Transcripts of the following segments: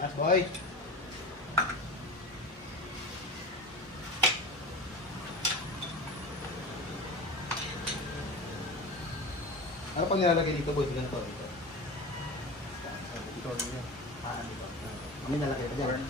Yes, boy. Ano pang nilalagay dito, boy? Ganito dito. Dito niya. Dito. Kami nalagay pa dyan.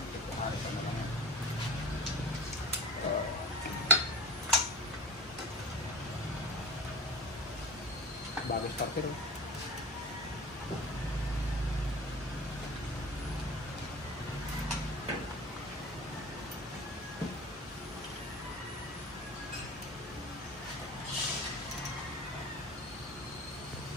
Bago starter.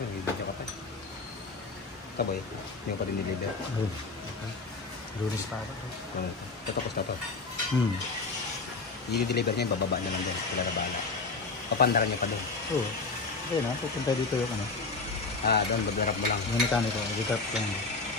Yung video ka pa. Ito boy, hindi ko pa din niliber. Lunis pa ako. Tapos na to. I-deliver niya yung bababa niya lang doon. Wala na bala. Papandaran niya pa doon. Oo. Okay na, pupunta dito yung ano. Ah, doon, babarap mo lang. Yung mekaniko, redrap lang.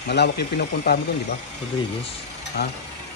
Malawak yung pinupunta mo doon, di ba? Rodriguez. Ha?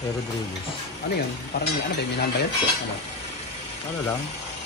Rodriguez. Ano yun? Parang ano ba yung minahan ba yun? Ano? Ano lang,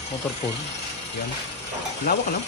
motor pool. Yan. Malawak ano?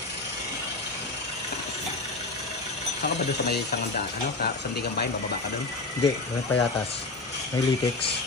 Saan ka ba doon sa may isang ano? Sa Sandigan Bayan, bababa ka doon? Hindi, may payatas. May latex.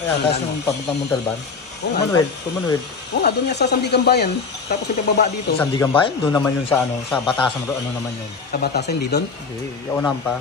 Payatas Ano? yung papuntang Montalban. Oo, Commonwealth. Oo nga, doon nga sa Sandigan Bayan. Tapos yung bababa dito. Sandigan Bayan, doon naman yun sa ano, sa Batasan, ano naman yun. Sa Batasan, hindi doon? Hindi, yaunan pa.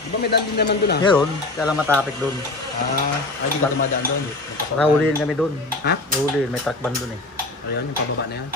Di ba may daan din naman doon ah? Meron, kaya lang matapik doon. Ah, ay di ba dumadaan doon? Rahulin kami doon. Ha? Rahulin, may truck band doon eh. Ayun, yung pababa na yan.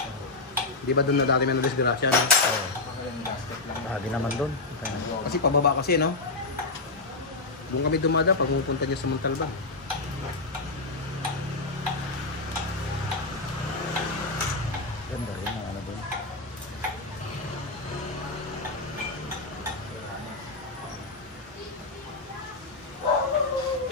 Di ba doon na dati may nadisgrasya, no? Oo. Lagi naman doon. Kasi pababa kasi, no? Doon kami dumada pag pupunta niya sa Montalban. Ganda rin ang ano doon.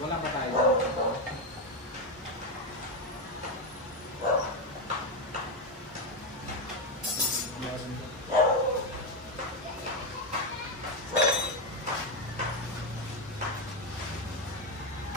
Wala ba tayo?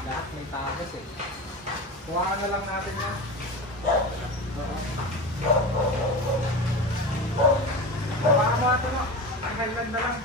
Lahat may tagas eh. Kuha na lang natin yan. Kuha mo ito no. Ang haglag na lang.